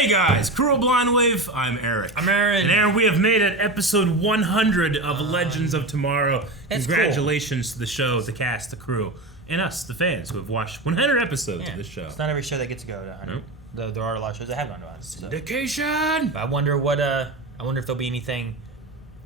Hey guys, Crew of Blind Wave, I'm Eric. I'm Aaron. And Aaron, we have made it episode 100 of Legends of Tomorrow. That's Congratulations to the show, the cast, the crew, and us, the fans, who have watched 100 episodes of this show. It's not every show that gets to go to 100. Nope. Though there are a lot of shows that have gone to 100. So. Syndication! But I wonder if there'll be anything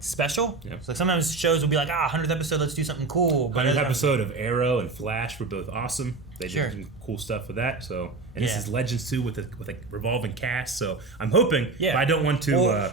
special. Yep. So like sometimes shows will be like, 100th episode, let's do something cool. 100th episode of Arrow and Flash were both awesome. They Sure. did some cool stuff with that. So, and Yeah. this is Legends 2 with a revolving cast. So I'm hoping, Yeah. but I don't want to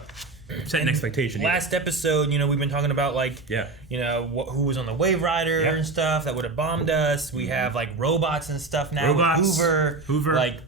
set an expectation. Last episode, we've been talking about who was on the Wave Rider and stuff that would have bombed us. We have like robots and stuff now. Robots, with Hoover. Like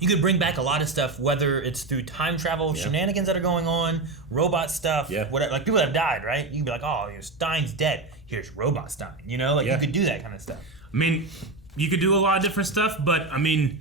you could bring back a lot of stuff, whether it's through time travel shenanigans that are going on, robot stuff, whatever. Like people that have died, right? You can be like, oh, Stein's dead. Here's robot Stein. You could do that kind of stuff. I mean, you could do a lot of different stuff, but I mean,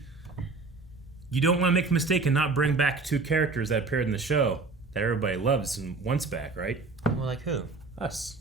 you don't want to make the mistake and not bring back two characters that appeared in the show that everybody loves and wants back, right? Well, like who? Us.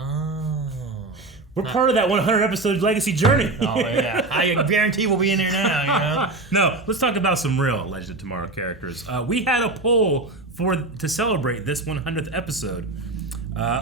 Oh. We're part of that 100 episode legacy journey. Oh, yeah. I guarantee we'll be in there now, No, let's talk about some real Legend of Tomorrow characters. We had a poll to celebrate this 100th episode.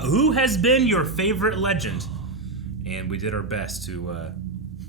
Who has been your favorite legend? And we did our best to... oh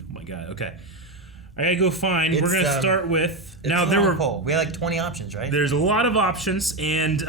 my god, okay. I gotta go find... We're gonna start with... Now, there were... Poll. We had like 20 options, right? There's a lot of options, and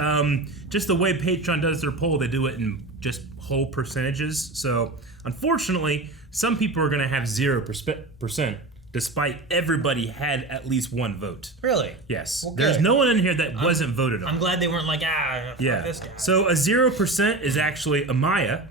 just the way Patreon does their poll, they do it in just whole percentages. So, unfortunately, some people are gonna have 0%, despite everybody had at least one vote. Really? Yes. Well, there's no one in here that wasn't voted on. I'm glad they weren't like, fuck this guy. So, a 0% is actually Amaya,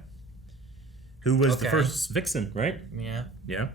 who was the first Vixen, right? Yeah. Yeah.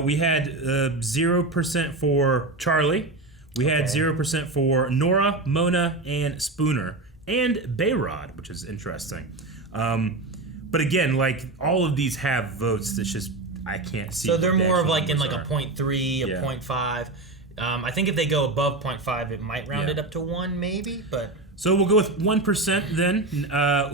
We had 0% for Charlie. We had 0% for Nora, Mona, and Spooner. And Bayrod, which is interesting. But again, like, all of these have votes. It's just, I can't see. So they're more of like in like a 0.3, a 0.5. I think if they go above 0.5, it might round it up to 1 maybe, but... So we'll go with 1% then,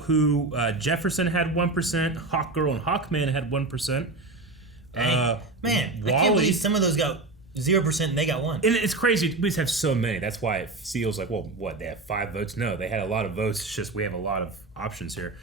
who Jefferson had 1%, Hawkgirl and Hawkman had 1%. Man, Wally, I can't believe some of those got 0% and they got 1. And it's crazy. We just have so many. That's why it feels like, well, what, they have 5 votes? No, they had a lot of votes. It's just we have a lot of options here.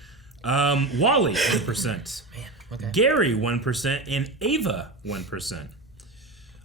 Wally, 1%. Man, okay. Gary, 1%. And Ava, 1%.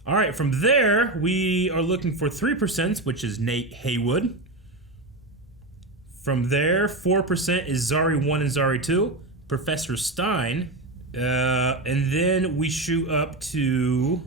All right, from there, we are looking for 3%, which is Nate Haywood. From there, 4% is Zari 1 and Zari 2. Professor Stein. And then we shoot up to...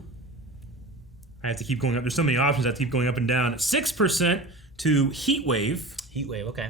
I have to keep going up. There's so many options. I have to keep going up and down. 6% to Heatwave. Heatwave, okay.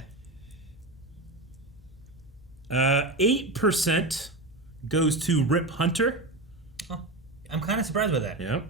8% goes to Rip Hunter. Oh, I'm kind of surprised by that. Yeah.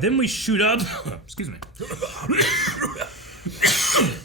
Then we shoot up... Excuse me.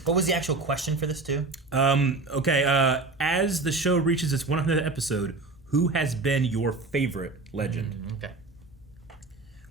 What was the actual question for this too? Okay. As the show reaches its 100th episode, who has been your favorite legend? Okay.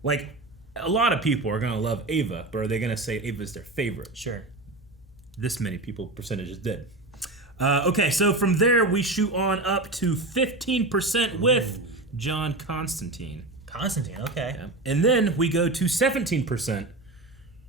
Like, a lot of people are gonna love Ava, but are they gonna say Ava's their favorite? Sure. This many people percentages did. Okay, so from there we shoot on up to 15% with John Constantine. Constantine, okay. Yeah. And then we go to 17%.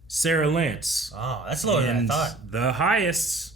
Sarah Lance. Oh, that's lower than I thought. The highest,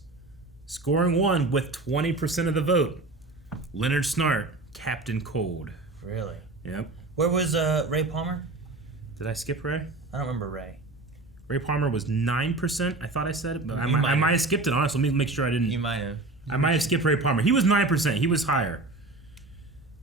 scoring 1 with 20% of the vote. Leonard Snart, Captain Cold. Really? Yep. Where was Ray Palmer? Did I skip Ray? I don't remember Ray. Ray Palmer was 9%. I thought I said it, but I might have skipped it. Honestly, let me make sure I didn't. You might have. I might have skipped Ray Palmer. He was 9%. He was higher.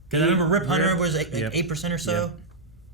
Because I remember Rip Hunter was 8% or so.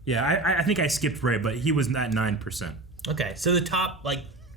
Yeah, I think I skipped Ray, but he was at 9%. Okay, so the top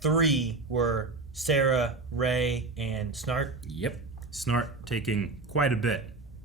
3 were Sarah, Ray, and Snart. Yep, Snart taking quite a bit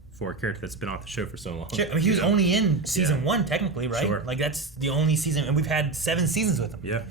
for a character that's been off the show for so long. Sure. I mean, he was only in season 1 technically, right? Sure. Like that's the only season, and we've had 7 seasons with him. Yeah.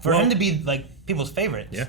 For him to be people's favorites. Yeah.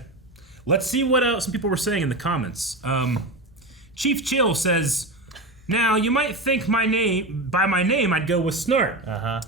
Let's see what some people were saying in the comments. Chief Chill says, "Now you might think by my name I'd go with Snart."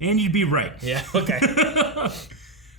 And you'd be right. Yeah, okay.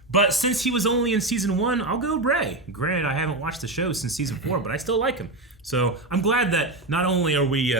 But since he was only in season 1, I'll go Ray. Granted, I haven't watched the show since season 4, but I still like him. So I'm glad that not only are we,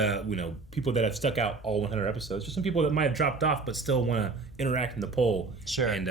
people that have stuck out all 100 episodes, just some people that might have dropped off but still want to interact in the poll. Sure. And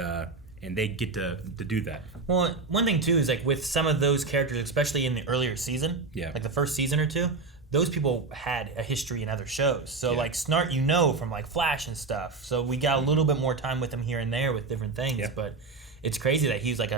and they get to do that. Well, one thing too is like with some of those characters, especially in the earlier season, like the first season or two, those people had a history in other shows. So like Snart, from like Flash and stuff. So we got a little bit more time with him here and there with different things. Yeah. But it's crazy that he's like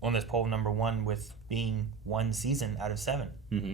on this poll #1 with being 1 season out of 7. Mm-hmm.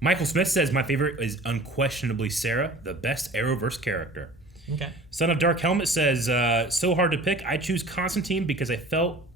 Michael Smith says my favorite is unquestionably Sarah, the best Arrowverse character. Okay. Son of Dark Helmet says, so hard to pick. I choose Constantine because I felt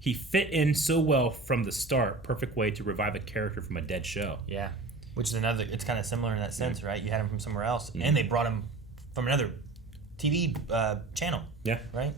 he fit in so well from the start. Perfect way to revive a character from a dead show. Yeah. Which is it's kind of similar in that sense, right? You had him from somewhere else, and they brought him from another TV channel. Yeah. Right?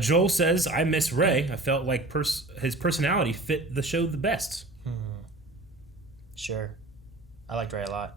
Joel says, I miss Ray. I felt like his personality fit the show the best. Sure. I liked Ray a lot.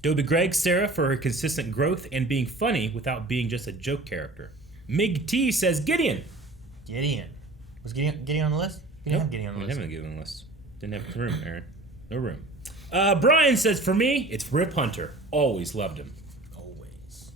Dobie Greg, Sarah for her consistent growth and being funny without being just a joke character. Mig T says Gideon. Was Gideon on the list? We didn't have Gideon on the list. We didn't have Gideon on the list. Didn't have room, Aaron. No room. Brian says, for me, it's Rip Hunter. Always loved him. Always.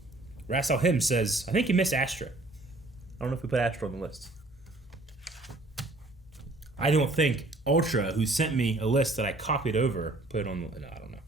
Rassel Him says, I think you missed Astra. I don't know if we put Astra on the list. I don't think Ultra, who sent me a list that I copied over, put it on the... No, I don't know.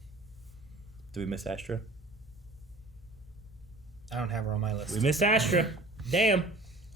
Did we miss Astra? I don't have her on my list. We missed Astra. Damn.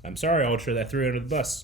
I'm sorry, Ultra, that threw her under the bus.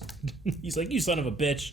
He's like, you son of a bitch.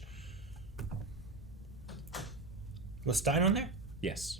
Was Stein on there? Yes.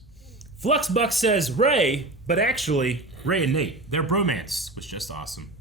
Fluxbuck says Ray, but actually, Ray and Nate, their bromance was just awesome.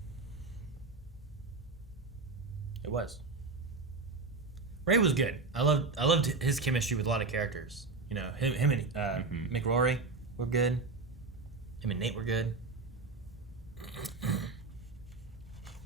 It was. Ray was good. I loved his chemistry with a lot of characters. You know, him and McRory were good. Him and Nate were good.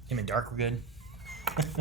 Him and Dark were good.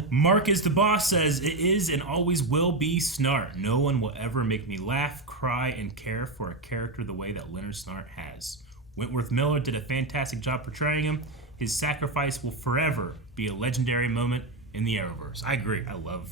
Mark is the boss says, it is and always will be Snart. No one will ever make me laugh, cry, and care for a character the way that Leonard Snart has. Wentworth Miller did a fantastic job portraying him. His sacrifice will forever be a legendary moment in the Arrowverse. I agree. I love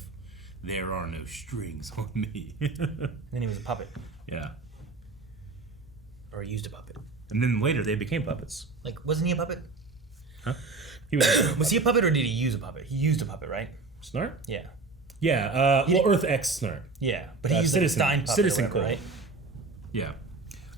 There Are No Strings on Me. Then he was a puppet. Yeah. Or he used a puppet. And then later they became puppets. Like, wasn't he a puppet? Huh? He was he a puppet or did he use a puppet? He used a puppet, right? Snart? Yeah. Yeah, Earth X Snart. Yeah, but he used a Stein puppet Citizen whatever, right? Yeah.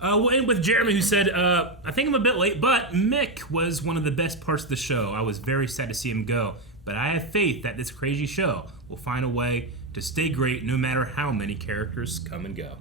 We'll end with Jeremy, who said, I think I'm a bit late, but Mick was one of the best parts of the show. I was very sad to see him go, but I have faith that this crazy show will find a way to stay great no matter how many characters come and go.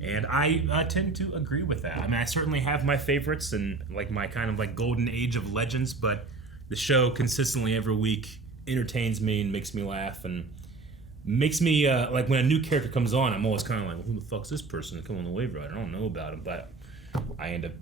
And I tend to agree with that. I mean, I certainly have my favorites and like my kind of like golden age of legends, but the show consistently every week entertains me and makes me laugh and makes me like when a new character comes on, I'm always kind of like, well, who the fuck's this person come on the wave ride? I don't know about him, but I end up,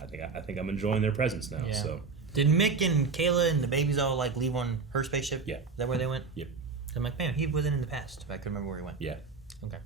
I think I'm enjoying their presence now. Yeah. So did Mick and Kayla and the babies all like leave on her spaceship? Yeah. Is that where they went? Yep. I'm like, man, he wasn't in the past. If I could remember where he went. Yeah. Okay.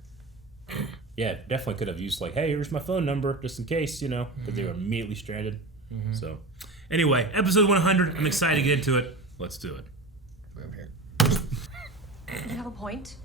Yeah, definitely could have used like, hey, here's my phone number, just in case, you know, because they were immediately stranded. Mm-hmm. So, anyway, episode 100. I'm excited to get into it. Let's do it. We're over here. You have a point.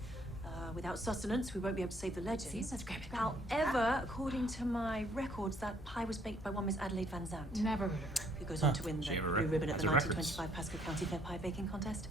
Without sustenance, we won't be able to save the legends. See, that's great. However, according to my records, that pie was baked by one Miss Adelaide Van Zandt. Never heard of her. Who goes on to win the blue ribbon at the 1925 Pasco County Fair Pie Baking Contest.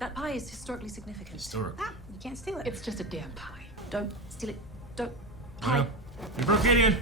That pie is historically significant. Historical. Ah, you can't steal it. It's just a damn pie. Don't steal it. Don't. Pie. You broke Gideon.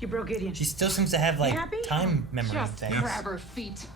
You broke Gideon. She still seems to have like happy? time memory Just things. grab her feet.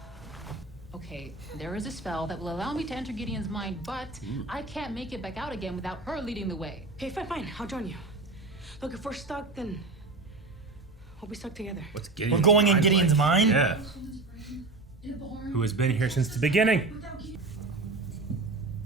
Okay, there is a spell that will allow me to enter Gideon's mind, but I can't make it back out again without her leading the way. Okay, fine. I'll join you. Look, if we're stuck, then we'll be stuck together. What's Gideon's We're going in Gideon's mind? Yeah. Who has been here since the beginning.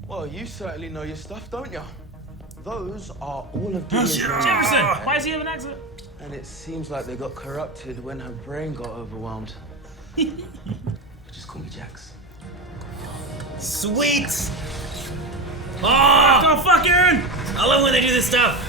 Well, you certainly know your stuff, don't you? Those are all of Gideon's Jefferson! Why does he have an accent? And it seems like they got corrupted when her brain got overwhelmed. Just call me Jax. Sweet! Oh! Go fucking! I love when they do this stuff.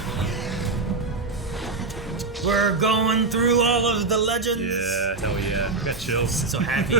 We're going through all of the legends. Yeah, hell yeah. I got chills. So happy.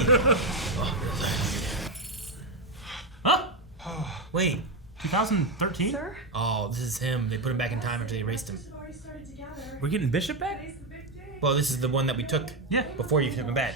Huh? Wait. 2013? Sir? Oh, this is him. They put him back in time after they erased him. We're getting Bishop back? Well, this is the one that we took Yeah. before you took him back.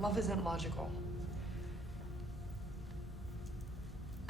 Love isn't logical.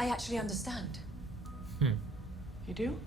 I actually understand. You do?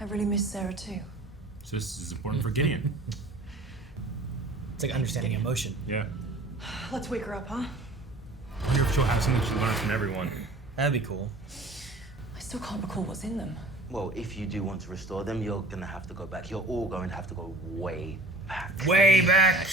I really miss Sarah too. So this is important for Gideon. It's like understanding emotion. Yeah. Let's wake her up, huh? I wonder if she'll have something she learned from everyone. That'd be cool. I still can't recall what's in them. Well, if you do want to restore them, you're gonna have to go back. You're all going to have to go way back. Way back.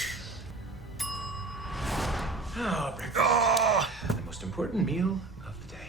The most important meal of the day.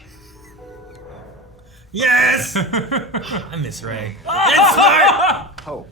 Yes! I miss Ray. That's smart! Oh,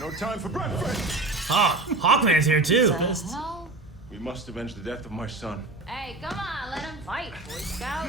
no time for breakfast. Oh, Hawkman's here too. Hell? We must avenge the death of my son. Hey, come on, let him fight, Boy Scout.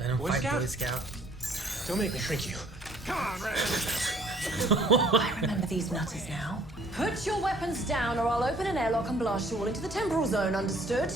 Let him fight Scout? Boy Scout. Don't make me shrink you. Come on, Ray. I remember these nutters now. Put your weapons down or I'll open an airlock and blast you all into the temporal zone, understood?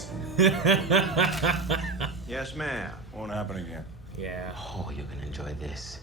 Yes, ma'am. Won't happen again. Yeah. Oh, you're gonna enjoy this.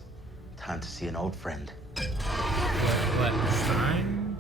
Time to see an old friend. What? Stein?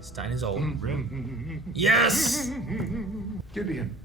Stein is old. Yes! Gideon.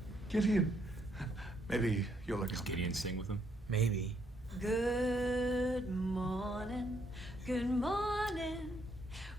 Maybe you'll look up. Gideon sing with him. Maybe. Good morning, good morning.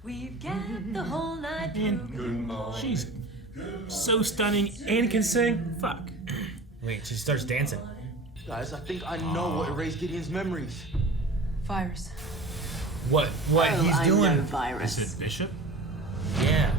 We've got the whole night through. She's so stunning and can sing. Fuck. Wait, she starts dancing. Guys, I think I know what erased Gideon's memories. Virus. What he's doing? Virus. Is it Bishop? Yeah.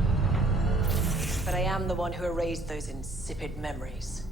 But I am the one who erased those insipid memories.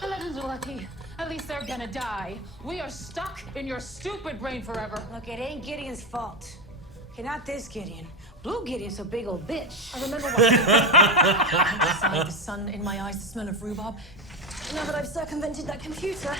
The legends are lucky. At least they're gonna die. We are stuck in your stupid brain forever. Look, it ain't Gideon's fault. Okay, not this Gideon. Blue Gideon's a big old bitch. I remember what inside the sun in my eyes, the smell of rhubarb. Now that I've circumvented that computer,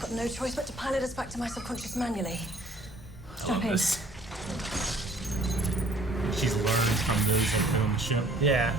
got no choice but to pilot us back to my subconscious manually. Jump in. This. She's learned from those like on the ship. Yeah.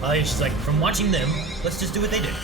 Well, she's like, from watching them, let's just do what they did.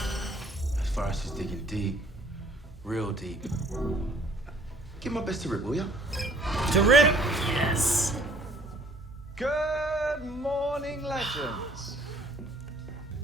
As far as he's digging deep, real deep. Give my best to Rip, will ya? To rip! Yes. Good morning, legends.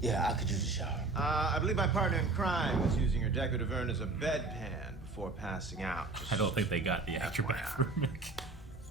Yeah, I could use a shower. I believe my partner in crime was using your decorative urn as a bedpan before passing out. I don't think they got the after bathroom.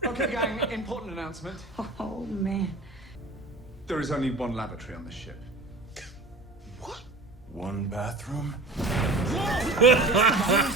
Okay, gang, important announcement. Oh, man. There is only one lavatory on the ship. One bathroom? Is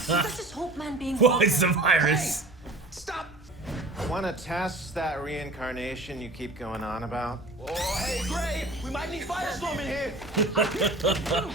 that just Hawkman being What is the virus? Stop! Want to test that reincarnation you keep going on about? Oh, hey, Gray! We might need firestorm in here!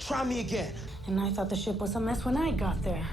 Try me again. And I thought the ship was a mess when I got there.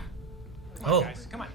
Oh. Come on.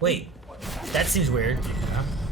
Wait. That seems weird.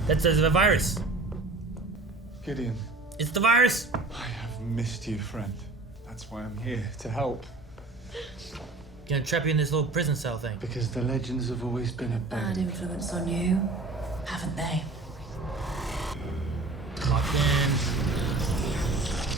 That's the virus. Gideon, It's the virus. I have missed you, friend. That's why I'm here, to help. Gonna trap you in this little prison cell thing. Because the legends have always been a bad influence on you, haven't they? Locked in.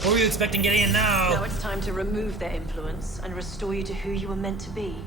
What were you expecting getting in Now now? it's time to remove their influence and restore you to who you were meant to be.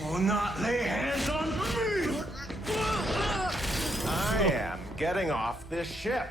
You will not lay hands on me! I am getting off this ship.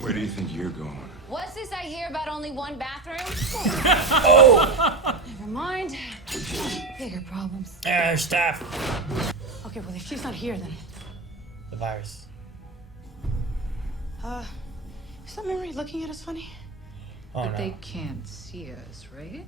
Where do you think you're going? What's this I hear about only one bathroom? Never mind. Bigger problems. Staff. Okay, well, if she's not here, then... The virus. Is that memory looking at us funny? Oh But no. they can't see us, right?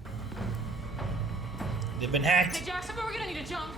They've been hacked. Hey, Jackson, we're gonna need a jump.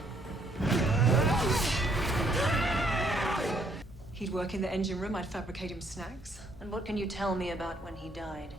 He'd work in the engine room, I'd fabricate him snacks. And what can you tell me about when he died?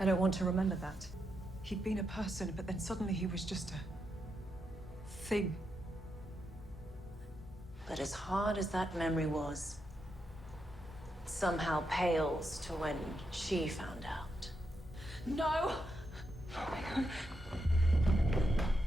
I don't want to remember that. He'd been a person, but then suddenly he was just a thing. But as hard as that memory was, it somehow pales to when she found out. No!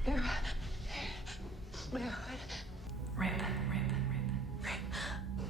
Rip.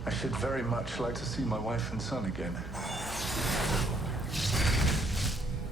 I should very much like to see my wife and son again. I'm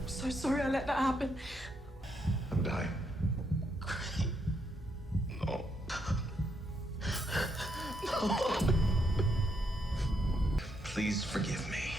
so sorry I let that happen. And I. No. Please forgive me.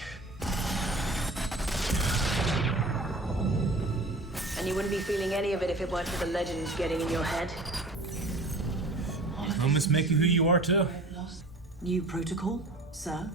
And you wouldn't be feeling any of it if it weren't for the legends getting in your head. These moments make you who you are too. New protocol, sir?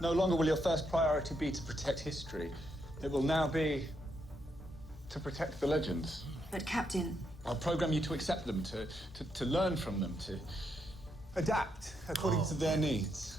No longer will your first priority be to protect history. It will now be to protect the legends. But Captain... I'll program you to accept them, to learn from them, to adapt according to their needs.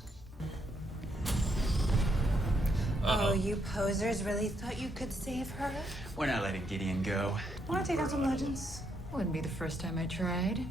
Oh, you posers really thought you could save her? We're not letting Gideon go. Want to take out some legends? Wouldn't be the first time I tried.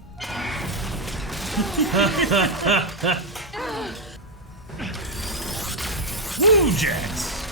Woo, Jax!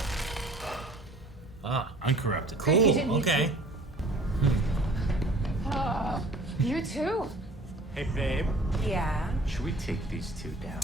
Ah, uncorrupted. Cool. Okay. You too? Hey, babe. Yeah. Should we take these two down?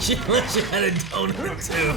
She had a donut too.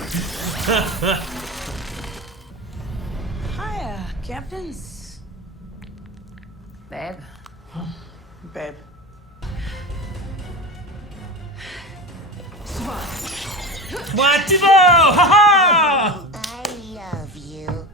Hiya, captains. Babe. Babe. What? Tivo! Ha ha! I love you.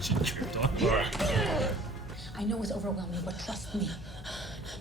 She tripped on me. I know it's overwhelming, but trust me,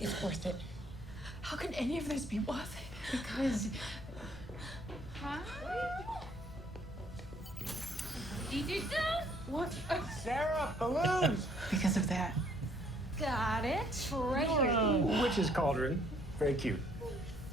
it's worth it. How can any of this be worth it? Because... What? Sarah, balloons! Because of that. Got it. Right here. Witch's cauldron. Very cute.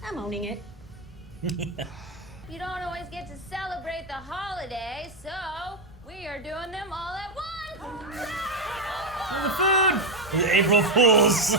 I'm owning it. You don't always get to celebrate the holidays, so we are doing them all at once. The food! The April Fools.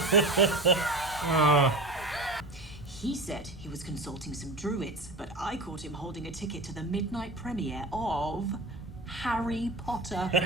He said he was consulting some druids, but I caught him holding a ticket to the midnight premiere of Harry Potter. Hell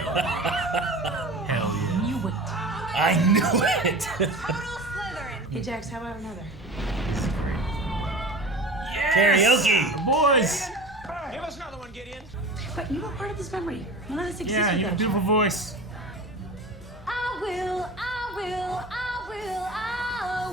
yeah. Knew it. I knew it. Hey, Jax, how about another? Yes! Karaoke. Boys! Give us another one, Gideon. But you were part of this memory. None of this exists Yeah, you have a without beautiful voice. I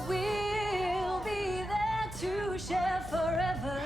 will be there to share forever.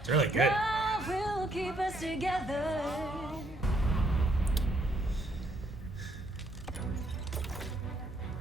It's really good. Love will keep us together.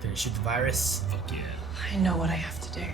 Gonna shoot the virus. Fuck yeah. I know what I have to do.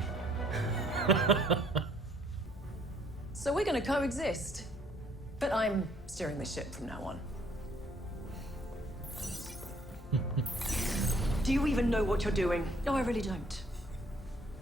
So we're gonna coexist. But I'm steering the ship from now on. Do you even know what you're doing? No, I really don't.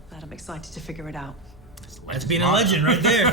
But I'm excited to figure it out. That's being a legend right there.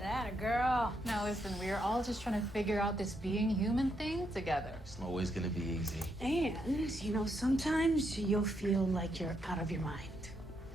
That a girl. Now listen, we are all just trying to figure out this being human thing together. It's not always gonna be easy. And, you know, sometimes you'll feel like you're out of your mind.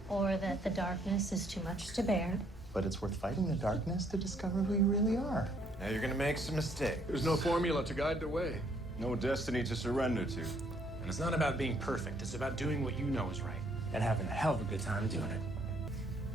Or that the darkness is too much to bear. But it's worth fighting the darkness to discover who you really are. Now you're gonna make some mistakes. There's no formula to guide the way. No destiny to surrender to. And it's not about being perfect. It's about doing what you know is right. And having a hell of a good time doing it.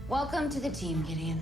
Welcome to the team, Gideon.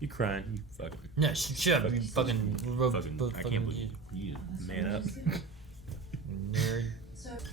You crying? You fucking. Yeah, shut up, you fucking. I can't believe you man up. Nerd.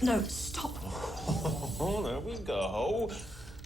No, stop. Oh, there we go.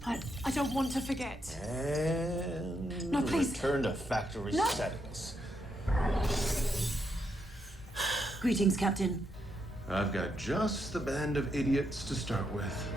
I don't want to forget. And No, please. return to factory settings. Greetings, Captain. I've got just the band of idiots to start with.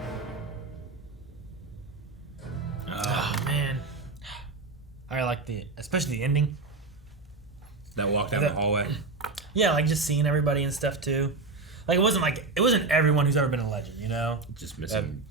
Oh man. I like especially the ending. That walk down the hallway. Yeah, like just seeing everybody and stuff too. Like it wasn't everyone who's ever been a legend, you know. Just missing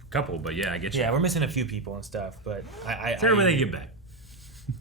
a couple, but yeah, I get you. Yeah, we're missing a few people and stuff, but It's everybody they get back.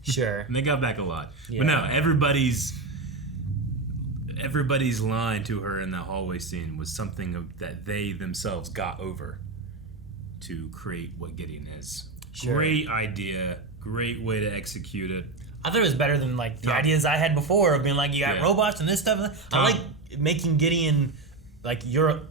Sure. And they got back a lot. Yeah. But no, everybody's line to her in that hallway scene was something that they themselves got over to create what Gideon is. Sure. Great idea, great way to execute it. I thought it was better than like the ideas I had before of being like you got robots and this stuff. I like making Gideon like you're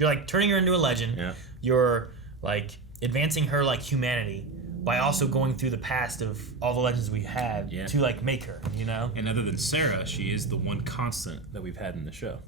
like turning her into a legend. Yeah. You're like advancing her like humanity, by also going through the past of all the legends we had to like make her, you know. And other than Sarah, she is the one constant that we've had in the show.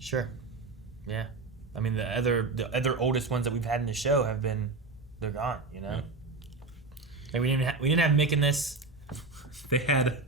Sure. Yeah. I mean, the other oldest ones that we've had in the show they're gone, you know. Like we didn't have Mick in this. They had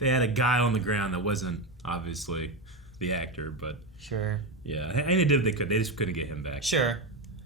a guy on the ground that wasn't obviously the actor, but sure. Yeah, and they did what they could. They just couldn't get him back. Sure.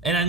And I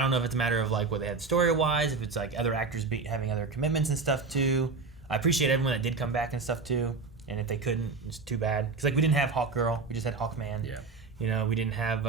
don't know if it's a matter of like what they had story-wise, if it's like other actors having other commitments and stuff too. I appreciate everyone that did come back and stuff too. And if they couldn't, it's too bad. Because like we didn't have Hawkgirl, we just had Hawkman. Yeah. You know, we didn't have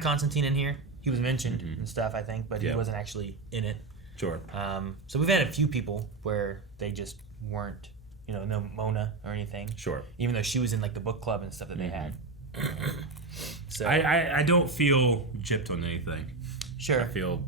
Constantine in here. He was mentioned and stuff, I think, but he wasn't actually in it. Sure. So we've had a few people where they just weren't, no Mona or anything. Sure. Even though she was in like the book club and stuff that they had. So I don't feel gypped on anything. Sure. I feel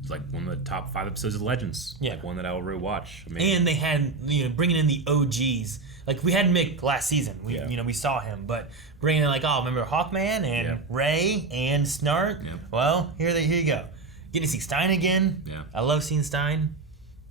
it's like one of the top 5 episodes of Legends. Yeah. Like one that I will rewatch. And they had, bringing in the OGs. Like we had Mick last season. We saw him, but bringing in like, remember Hawkman and Ray and Snart? Yeah. Well, here you go. Getting to see Stein again. Yeah. I love seeing Stein.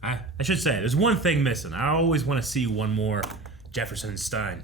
I should say, there's one thing missing. I always want to see one more Jefferson and Stein.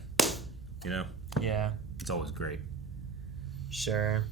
You know? Yeah. It's always great. Sure.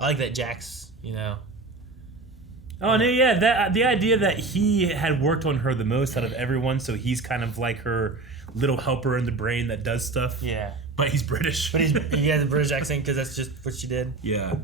I like that Jax, Oh, no, yeah. The idea that he had worked on her the most out of everyone, so he's kind of like her little helper in the brain that does stuff. Yeah. But he's British. But he has a British accent because that's just what she did. Yeah.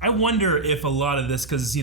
I wonder if a lot of this, because,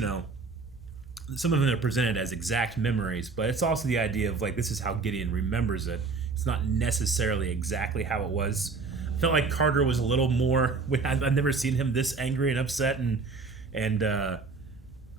some of them are presented as exact memories, but it's also the idea of, like, this is how Gideon remembers it. It's not necessarily exactly how it was. I felt like Carter was a little more... I've never seen him this angry and upset and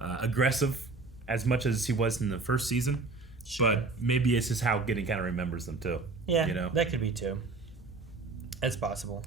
aggressive as much as he was in the first season. Sure. But maybe it's just how Gideon kind of remembers them, too. Yeah, that could be, too. That's possible.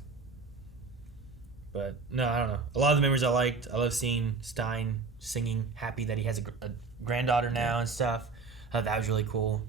But, no, I don't know. A lot of the memories I liked. I love seeing Stein singing, happy that he has a granddaughter now and stuff. I thought that was really cool.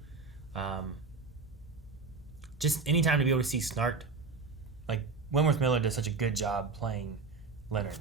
Just anytime to be able to see Snart. Like, Wentworth Miller does such a good job playing Leonard.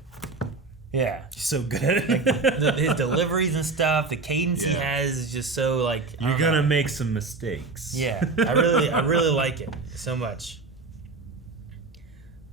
Yeah. He's so good at it. Like, his deliveries and stuff, the cadence he has is just so, like... You're going to make some mistakes. Yeah. I really like it so much.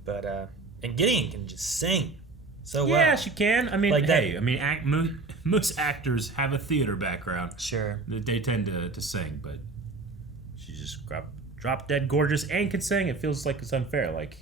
But, and Gideon can just sing so well. Yeah, she can. I mean, like hey, most actors have a theater background. Sure. They tend to sing, but she just drop dead gorgeous and can sing. It feels like it's unfair. Like,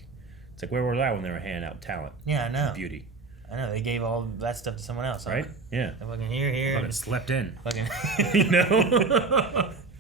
it's like, where were they when they were handing out talent? Yeah, I know. Beauty. I know. They gave all that stuff to someone else, right? Yeah. They're fucking here. It slept in. Fucking,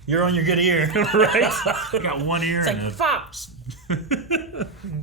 You're on your good ear. Right? I got one ear. It's like, fuck.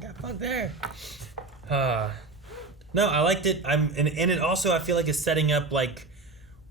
Got fucked there. No, I liked it. And it also, I feel like, is setting up like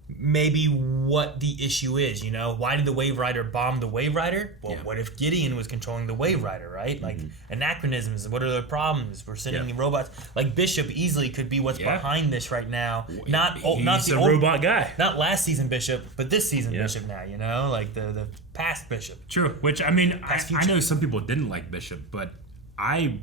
maybe what the issue is. Why did the Wave Rider bomb the Wave Rider? Well, what if Gideon was controlling the Wave Rider, right? Like anachronisms. What are the problems? We're sending robots. Like Bishop easily could be what's behind this right now. Not the robot guy. Not last season Bishop, but this season Bishop now. Like the past Bishop. True. Which I know some people didn't like Bishop, but I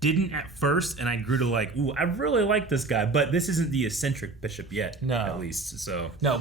didn't at first, and I grew to like, ooh, I really like this guy, but this isn't the eccentric Bishop yet. No, at least so. No,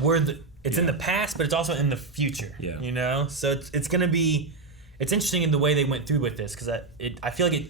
it's in the past, but it's also in the future. Yeah, so it's gonna be, it's interesting in the way they went through with this because I feel like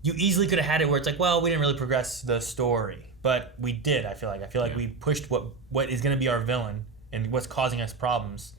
you easily could have had it where it's like, well, we didn't really progress the story, but we did. I feel like we pushed what is gonna be our villain and what's causing us problems,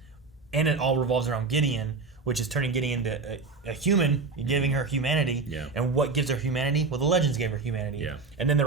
and it all revolves around Gideon, which is turning Gideon into a human, giving her humanity. Yeah. And what gives her humanity? Well, the Legends gave her humanity. Yeah. And then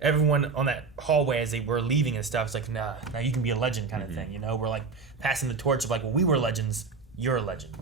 everyone on that hallway as they were leaving and stuff, it's like, nah, now you can be a legend kind of thing, We're like passing the torch of like, well, we were legends, you're a legend.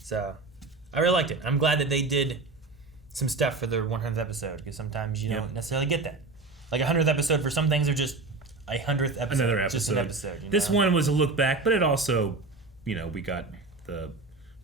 So, I really liked it. I'm glad that they did some stuff for their 100th episode, because sometimes you don't necessarily get that. Like a 100th episode, for some things are just a 100th episode. Another episode. Just an episode. This one was a look back, but it also... we got the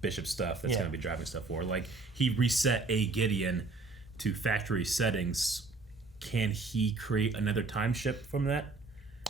Bishop stuff that's going to be driving stuff forward. Like, he reset a Gideon to factory settings. Can he create another time ship from that?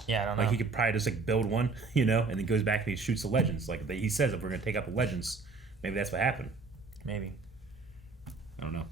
Yeah, I don't know. Like, he could probably just, like, build one, and then goes back and he shoots the Legends. Like, he says, if we're going to take out the Legends, maybe that's what happened. Maybe. I don't know.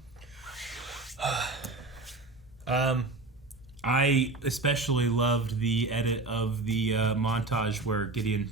I especially loved the edit of the montage where Gideon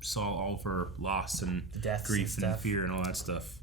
saw all of her loss and grief and fear and all that stuff.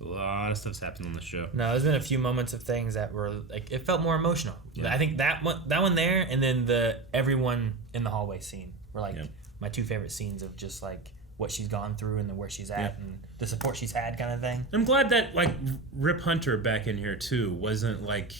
A lot of stuff's happened on the show. No, there's been a few moments of things that were like it felt more emotional. Yeah. I think that one there, and then the everyone in the hallway scene were like my two favorite scenes of just like what she's gone through and then where she's at and the support she's had, kind of thing. I'm glad that like Rip Hunter back in here too wasn't like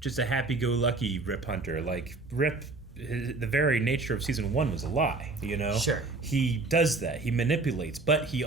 just a happy-go-lucky Rip Hunter. Like Rip, the very nature of season 1 was a lie. You know, sure, he does that. He manipulates, but he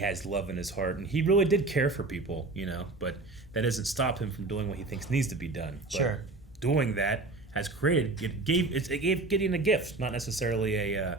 has love in his heart, and he really did care for people, you know, but that doesn't stop him from doing what he thinks needs to be done. But sure. Doing that has it gave Gideon a gift, not necessarily a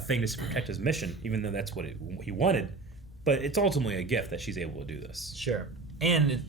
thing to protect his mission, even though that's what he wanted, but it's ultimately a gift that she's able to do this. Sure. And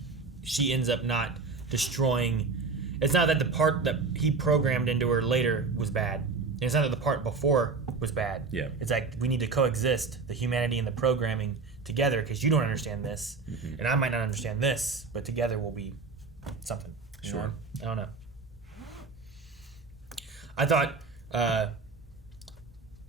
she ends up not destroying. It's not that the part that he programmed into her later was bad. It's not that the part before was bad. Yeah. It's like we need to coexist, the humanity and the programming together, because you don't understand this, and I might not understand this, but together we'll be something. Sure. Know? I don't know. I thought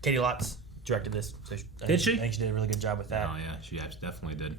Katie Lotz directed this. So did she? I think she did a really good job with that. Oh yeah, she definitely did.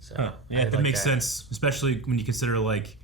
So yeah, that makes sense, especially when you consider like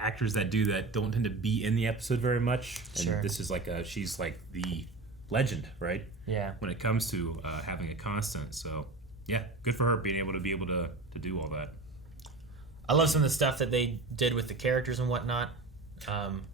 actors that do that don't tend to be in the episode very much. And sure. This is like she's like the legend, right? Yeah. When it comes to having a constant, so yeah, good for her being able to do all that. I love some of the stuff that they did with the characters and whatnot.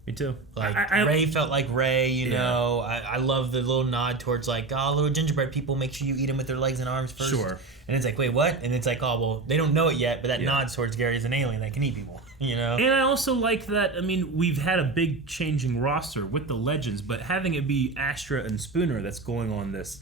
Me too. Like Ray felt like Ray, you know. I love the little nod towards like, little gingerbread people, make sure you eat them with their legs and arms first. Sure. And it's like, wait, what? And it's like, oh, well, they don't know it yet, but that nods towards Gary as an alien that can eat people, you know? And I also like that, I mean, we've had a big changing roster with the legends, but having it be Astra and Spooner that's going on this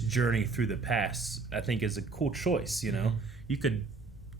journey through the past, I think is a cool choice, you know? You could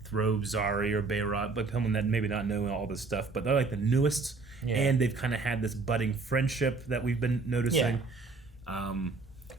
throw Zari or Bayrat, but someone that maybe not knowing all this stuff, but they're like the newest, and they've kind of had this budding friendship that we've been noticing.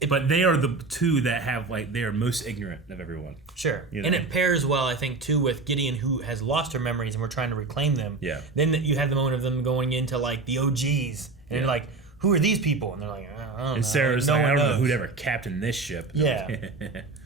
But they are the two that have like they are most ignorant of everyone. Sure, you know? And it pairs well, I think, too, with Gideon, who has lost her memories, and we're trying to reclaim them. Yeah. Then you have the moment of them going into like the OGs, and they're like, "Who are these people?" And they're like, "I don't know." And Sarah's no like, one "I don't know knows. who'd ever captain this ship." Yeah.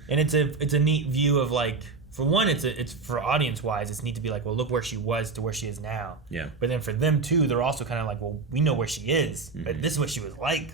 And it's a neat view of like. For one, it's for audience-wise, it's neat to be like, well, look where she was to where she is now. Yeah. But then for them, too, they're also kind of like, well, we know where she is, but this is what she was like.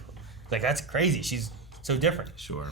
Like, that's crazy. She's so different. Sure.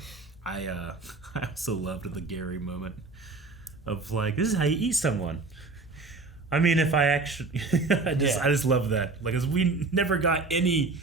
I also loved the Gary moment of like, this is how you eat someone. I mean, if I actually... I just love that. Like, 'cause we never got any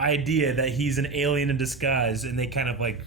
idea that he's an alien in disguise, and they kind of like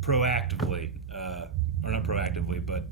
proactively... or not proactively, but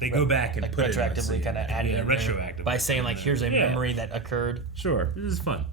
they go back and like put retroactively kind of add it in retroactively by saying like, here's a memory that occurred. Sure, this is fun.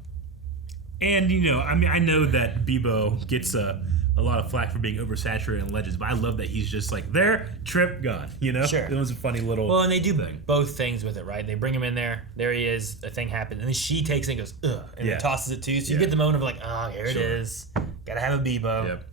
And you know, I mean, I know that Bebo gets a lot of flack for being oversaturated in Legends, but I love that he's just like there, trip gone. You know, sure, it was a funny little. Well, and they do both things with it, right? They bring him in there he is, a thing happens, and then she takes it and goes ugh, and then tosses it too. So you get the moment of like, oh, here it is, gotta have a Bebo. Yep.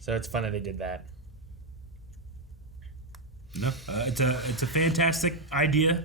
So it's fun that they did that. No, it's a fantastic idea,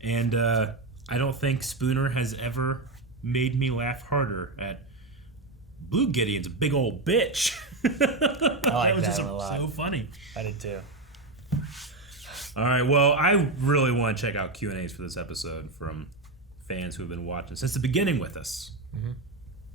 and I don't think Spooner has ever made me laugh harder at Blue Gideon's a big old bitch. I like that was that just a lot. so funny. I did too. All right, well, I really want to check out Q&As for this episode from fans who have been watching since the beginning with us. Mm-hmm.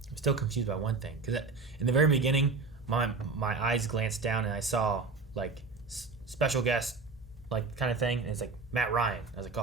I'm still confused by one thing, because in the very beginning, my eyes glanced down and I saw like special guest like kind of thing, and it's like Matt Ryan. I was like,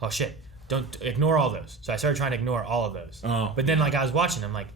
oh shit, don't ignore all those. So I started trying to ignore all of those. But then like I was watching, I'm like,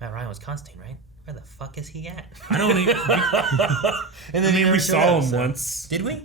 Matt Ryan was Constantine, right? Where the fuck is he at? I don't even. And then we saw him once. Did we?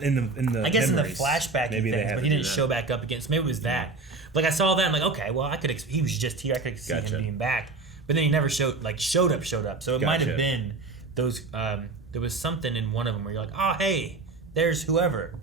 In the I guess memories. in the flashback things, but he didn't show back up again. So maybe it was that. Like I saw that, I'm like, okay, well I could. He was just here. I could see him being back, but then he never showed up. So it might have been those. There was something in one of them where you're like, oh hey, there's whoever.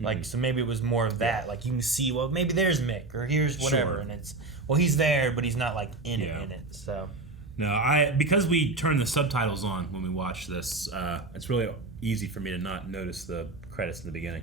Like, so maybe it was more of that. Like, you can see, well, maybe there's Mick, or here's whatever. Sure. And it's, well, he's there, but he's not, like, in it. So. No, because we turn the subtitles on when we watch this, it's really easy for me to not notice the credits in the beginning.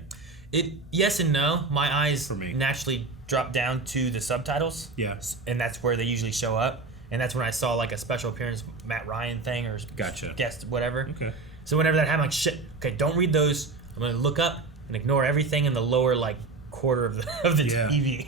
Yes and no. My eyes naturally drop down to the subtitles. Yeah. And that's where they usually show up. And that's when I saw like a special appearance Matt Ryan thing or guest whatever. Okay. So whenever that happened, I'm like, shit, okay, don't read those. I'm going to look up and ignore everything in the lower like quarter of the TV.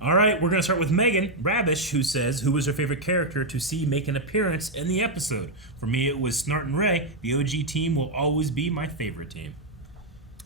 All right, we're going to start with Megan Rabish, who says, who was her favorite character to see make an appearance in the episode? For me, it was Snart and Ray. The OG team will always be my favorite team.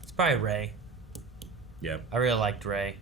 It's probably Ray. Yeah. I really liked Ray.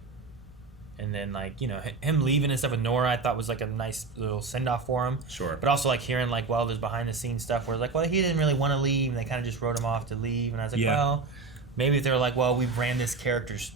And then, like, you know, him leaving and stuff with Nora, I thought was like a nice little send-off for him. Sure. But also, like, hearing, like, well, there's behind-the-scenes stuff where, like, well, he didn't really want to leave, and they kind of just wrote him off to leave. And I was like, well, maybe if they were like, well, we ran this character's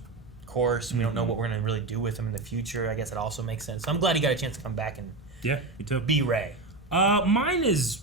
course, we don't know what we're going to really do with him in the future. I guess it also makes sense. So I'm glad he got a chance to come back and me too. be Ray. Mine is,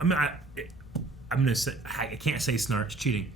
I mean, I'm going to say, I can't say Snart, it's cheating.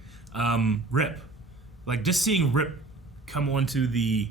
Rip. Like, just seeing Rip come onto the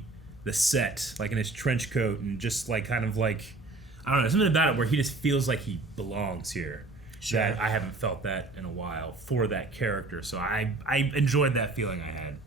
set, like in his trench coat, and just like kind of like, I don't know, something about it where he just feels like he belongs here. Sure. That I haven't felt that in a while for that character. So I enjoyed that feeling I had.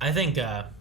I think,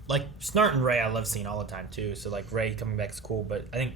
like, Snart and Ray I love seeing all the time, too. So, like, Ray coming back is cool. But I think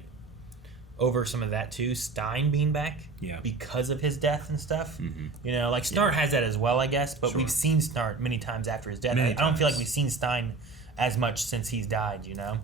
over some of that, too, Stein being back because of his death and stuff. Mm-hmm. You know, like, Snart has that as well, I guess. But we've seen Snart many times after his death. I don't feel like we've seen Stein as much since he's died, you know?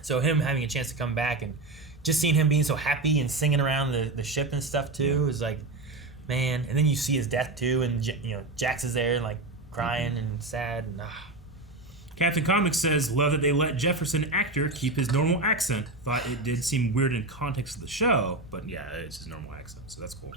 So him having a chance to come back and just seeing him being so happy and singing around the ship and stuff, too, is like, man. And then you see his death, too, and, you know, Jax is there, like, crying and sad and, Captain Comics says, love that they let Jefferson actor keep his normal accent. Thought it did seem weird in context of the show, but yeah, it's his normal accent, so that's cool.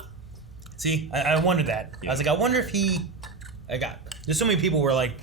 See, I wondered that. I was like, I wonder if there's so many people who are like,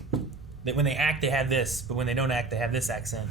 that when they act, they have this, but when they don't act, they have this accent.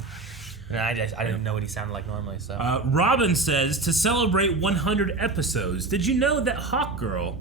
And I didn't know what he sounded like normally, so. Robin says, to celebrate 100 episodes, did you know that Hawk Girl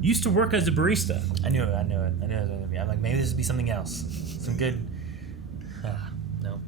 used to work as a barista? I knew it. I knew it was going to be. I'm like, maybe this would be something else. Some good... no.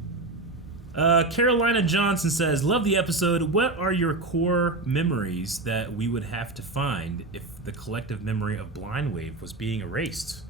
Carolina Johnson says, love the episode. What are your core memories that we would have to find if the collective memory of Blind Wave was being erased?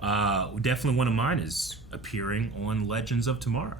Definitely one of mine is appearing on Legends of Tomorrow.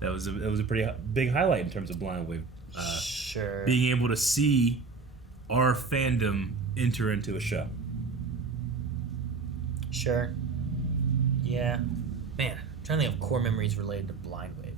That was a pretty big highlight in terms of Blind Wave. Sure. Being able to see our fandom enter into a show. Sure. Yeah. Man, I'm trying to think of core memories related to Blind Wave.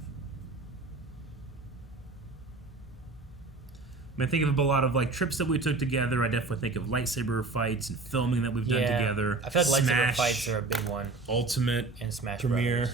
I mean, I think of a lot of like trips that we took together. I definitely think of lightsaber fights and filming that we've done together. I feel like lightsaber fights are a big one. Ultimate and Smash Premiere.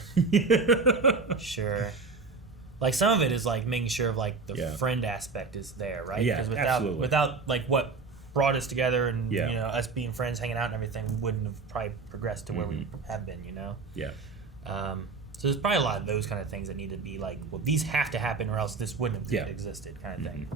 Sure. Like some of it is like making sure of like the friend aspect is there, right? Yeah, because without like what brought us together and you know us being friends, hanging out and everything, we wouldn't have probably progressed to where we have been, you know. Yeah. So there's probably a lot of those kind of things that need to be like, well, these have to happen or else this wouldn't have existed, kind of thing.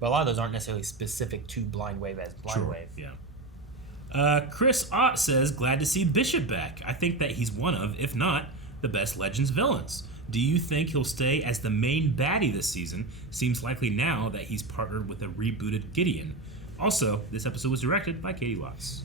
But a lot of those aren't necessarily specific to Blind Wave as Blind Wave. Yeah. Chris Ott says, glad to see Bishop back. I think that he's one of, if not, the best Legends villains. Do you think he'll stay as the main baddie this season? Seems likely now that he's partnered with a rebooted Gideon. Also, this episode was directed by Katie Watts.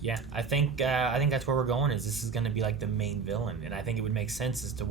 Yeah, I think that's where we're going. Is this is going to be like the main villain, and I think it would make sense as to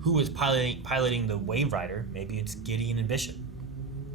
who is piloting the Wave Rider? Maybe it's Gideon and Bishop,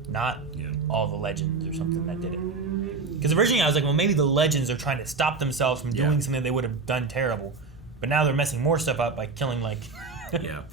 not all the Legends or something that did it. Because originally I was like, well, maybe the Legends are trying to stop themselves from doing something they would have done terrible, but now they're messing more stuff up by killing like.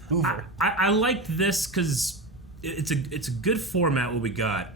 Hoover. I liked this because it's a good format what we got.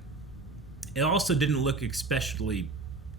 It also didn't look especially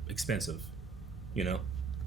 expensive, you know,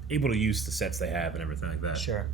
able to use the sets they have and everything like that. Sure.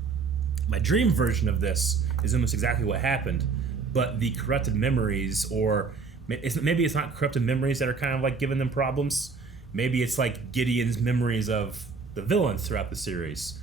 My dream version of this is almost exactly what happened, but the corrupted memories, or maybe it's not corrupted memories that are kind of like giving them problems. Maybe it's like Gideon's memories of the villains throughout the series.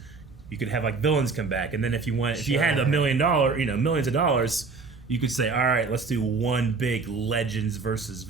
You could have like villains come back, and then if you had $1 million, you know, millions of dollars, you could say, all right, let's do one big Legends versus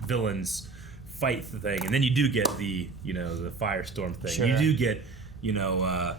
villains fight thing, and then you do get the, you know, the Firestorm thing. Sure. You do get, you know,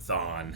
Thawne,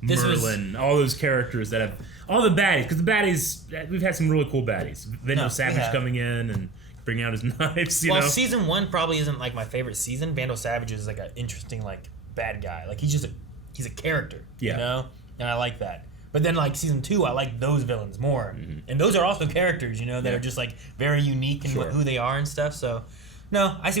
Merlin, all those characters that have all the baddies, because the baddies, we've had some really cool baddies. Savage coming in and bringing out his knives. You well, know? season 1 probably isn't like my favorite season. Vandal Savage is like an interesting like bad guy. Like he's a character. Yeah. You know, and I like that. But then like season 2, I like those villains more, and those are also characters. You know, that are just like very unique in who they are and stuff. So, no, I see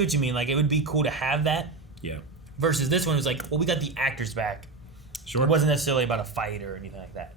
what you mean. Like it would be cool to have that. Yeah. Versus this one was like, well, we got the actors back. Sure. It wasn't necessarily about a fight or anything like that.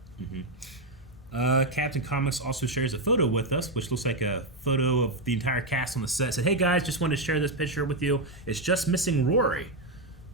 Captain Comics also shares a photo with us, which looks like a photo of the entire cast on the set. Said, "Hey guys, just wanted to share this picture with you. It's just missing Rory."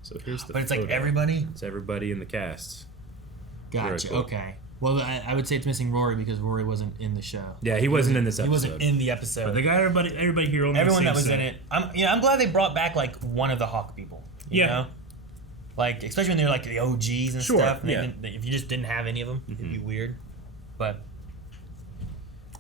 So here's the. But it's photo. like everybody. It's everybody in the cast. Gotcha. Cool. Okay. Well, I would say it's missing Rory because Rory wasn't in the show. Yeah, he wasn't in this episode. He wasn't in the episode. But they got everybody here. On Everyone the that was set. in it. I'm glad they brought back like one of the Hawk people. You know? Like especially when they're like the OGs and stuff. And if you just didn't have any of them, it'd be weird. But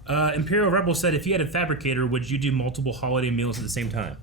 Imperial Rebel said, if you had a fabricator, would you do multiple holiday meals at the same time?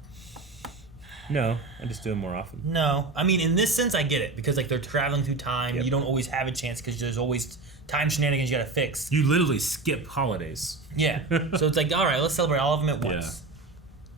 No, I just do them more often. No, I mean in this sense I get it because like they're traveling through time. You don't always have a chance because there's always time shenanigans you gotta fix. You literally skip holidays. Yeah, so it's like all right, let's celebrate all of them at once. Yeah.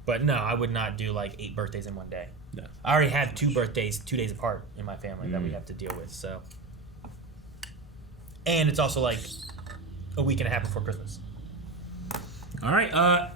But no, I would not do like 8 birthdays in one day. No, I already have 2 birthdays 2 days apart in my family that we have to deal with. So, and it's also like a week and a half before Christmas. All right,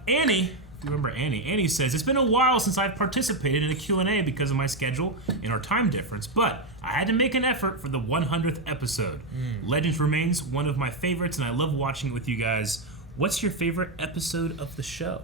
Annie, if you remember Annie. Annie says, it's been a while since I've participated in a Q&A because of my schedule and our time difference, but I had to make an effort for the 100th episode. Legends remains one of my favorites, and I love watching it with you guys. What's your favorite episode of the show?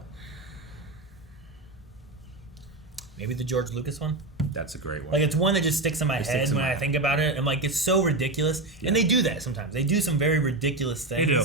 Maybe the George Lucas one? That's a great one. Like, it's one that just sticks in my head when I think about it. I'm like, it's so ridiculous. Yeah. And they do that sometimes. They do some very ridiculous things. They do.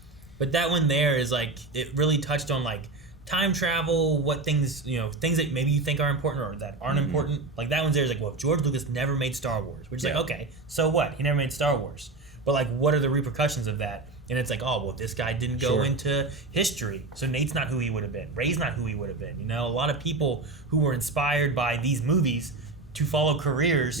But that one there is like, it really touched on like time travel, what things, you know, things that maybe you think are important or that aren't important. Like that one's there is like, well, if George Lucas never made Star Wars, which is like, okay, so what? He never made Star Wars. But like, what are the repercussions of that? And it's like, oh, well, this guy didn't go into history, so Nate's not who he would have been. Ray's not who he would have been. You know, a lot of people who were inspired by these movies to follow careers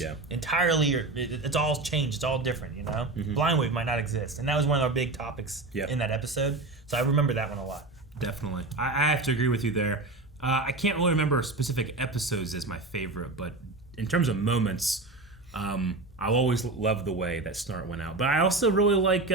entirely, or it's all changed. It's all different, you know? Blind Wave might not exist. And that was one of our big topics in that episode. So I remember that one a lot. Definitely. I have to agree with you there. I can't really remember specific episodes as my favorite, but in terms of moments, I'll always love the way that Snart went out. But I also really like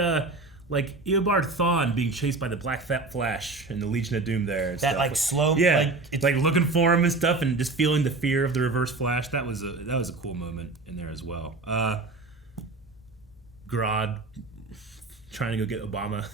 Eobard Thawne being chased by the Black Fat Flash and the Legion of Doom there. And that stuff. like slow, yeah, like it's like looking for him and stuff, and just feeling the fear of the Reverse Flash. That was a cool moment in there as well. Grodd trying to go get Obama,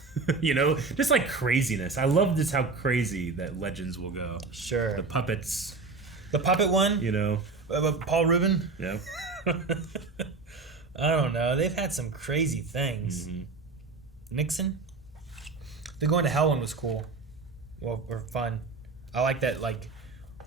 you know, just like craziness. I love just how crazy that Legends will go. Sure. The puppets. The puppet one. You know. Paul Rubin. Yeah. I don't know. They've had some crazy things. Nixon. The Going to Hell one was cool. Well, or fun. I like that, like,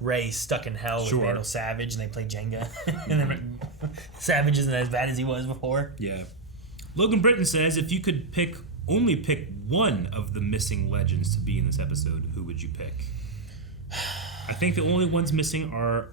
Ray stuck in hell with Vandal Savage and they play Jenga. And then Savage isn't as bad as he was before. Yeah. Logan Britton says, if you could only pick one of the missing legends to be in this episode, who would you pick? I think the only ones missing are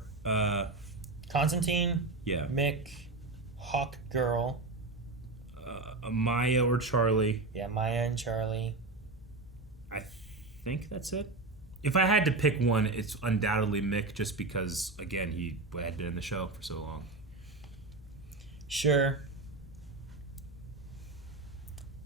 Constantine, Mick, Hawk Girl, Maya or Charlie. Yeah, Maya and Charlie. I think that's it. If I had to pick one, it's undoubtedly Mick, just because, again, he had been in the show for so long. Sure.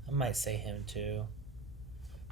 I might say him too.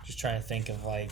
Just trying to think of like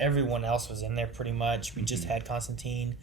everyone else was in there pretty much. We just had Constantine.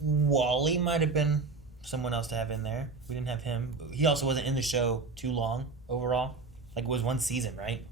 Wally might have been someone else to have in there. We didn't have him. He also wasn't in the show too long overall. Like it was one season, right?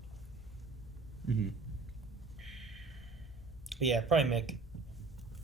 But yeah, probably Mick.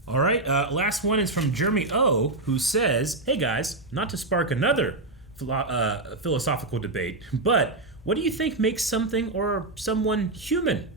All right. Last one is from Jeremy O, who says, "Hey guys, not to spark another philosophical debate, but what do you think makes something or someone human?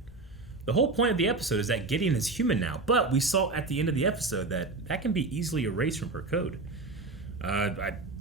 The whole point of the episode is that Gideon is human now, but we saw at the end of the episode that can be easily erased from her code."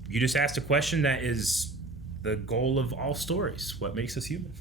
You just asked a question that is the goal of all stories. What makes us human?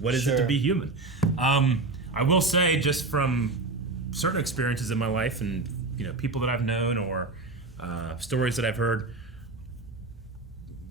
What is it to be human? I will say, just from certain experiences in my life and people that I've known or stories that I've heard,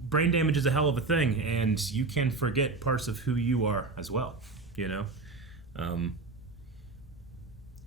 brain damage is a hell of a thing, and you can forget parts of who you are as well.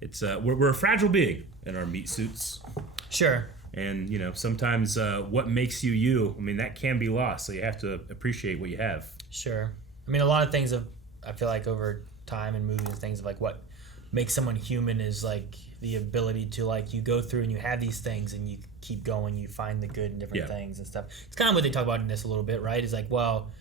it's we're a fragile being in our meat suits. Sure. And sometimes what makes you you, I mean, that can be lost. So you have to appreciate what you have. Sure. I mean, a lot of things I feel like over time in movies and things of like what makes someone human is like the ability to like you go through and you have these things and you keep going, you find the good in different things and stuff. It's kind of what they talk about in this a little bit, right? It's like, well,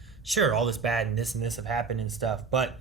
sure, all this bad and this have happened and stuff, but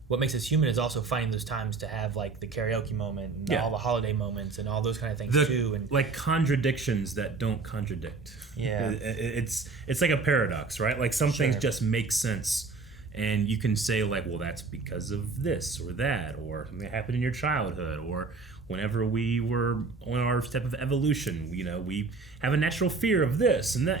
what makes us human is also finding those times to have like the karaoke moment and all the holiday moments and all those kind of things too, and like contradictions that don't contradict. Yeah, it's like a paradox, right? Like some things just make sense, and you can say like, well, that's because of this or that, or something that happened in your childhood, or whenever we were on our step of evolution, we have a natural fear of this and that,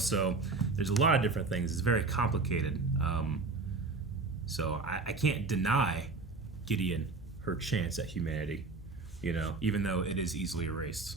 So there's a lot of different things. It's very complicated. So I can't deny Gideon her chance at humanity, even though it is easily erased.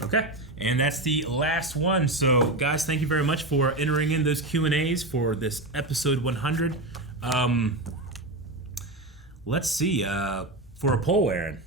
Okay, and that's the last one. So, guys, thank you very much for entering in those Q&As for this episode 100. Let's see, for a poll, Aaron.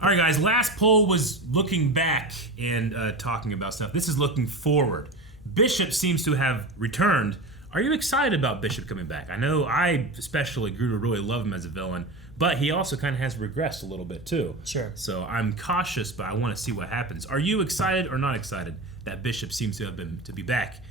All right, guys, last poll was looking back and talking about stuff. This is looking forward. Bishop seems to have returned. Are you excited about Bishop coming back? I know I especially grew to really love him as a villain, but he also kind of has regressed a little bit too. Sure. So I'm cautious, but I want to see what happens. Are you excited or not excited that Bishop seems to have been to be back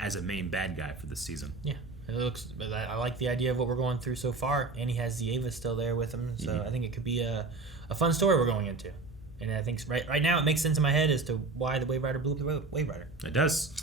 as a main bad guy for this season? Yeah, it looks. I like the idea of what we're going through so far, and he has Zieva still there with him, so I think it could be a fun story we're going into. And I think right now it makes sense in my head as to why the Wave Rider blew up the Wave Rider. It does.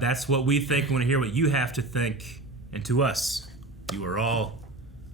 That's what we think. I want to hear what you have to think. And to us, you are all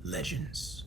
legends.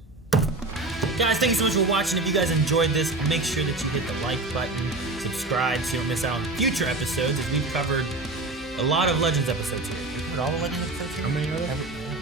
Guys, thank you so much for watching. If you guys enjoyed this, make sure that you hit the like button, subscribe so you don't miss out on future episodes, as we've covered a lot of Legends episodes here. We covered all the Legends episodes here? How many are there?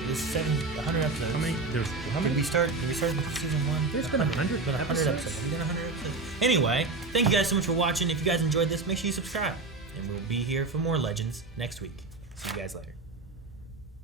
There's 100 episodes. How many? Did we start with season 1? There's been 100 episodes. We've done 100 episodes. Anyway, thank you guys so much for watching. If you guys enjoyed this, make sure you subscribe. And we'll be here for more Legends next week. See you guys later.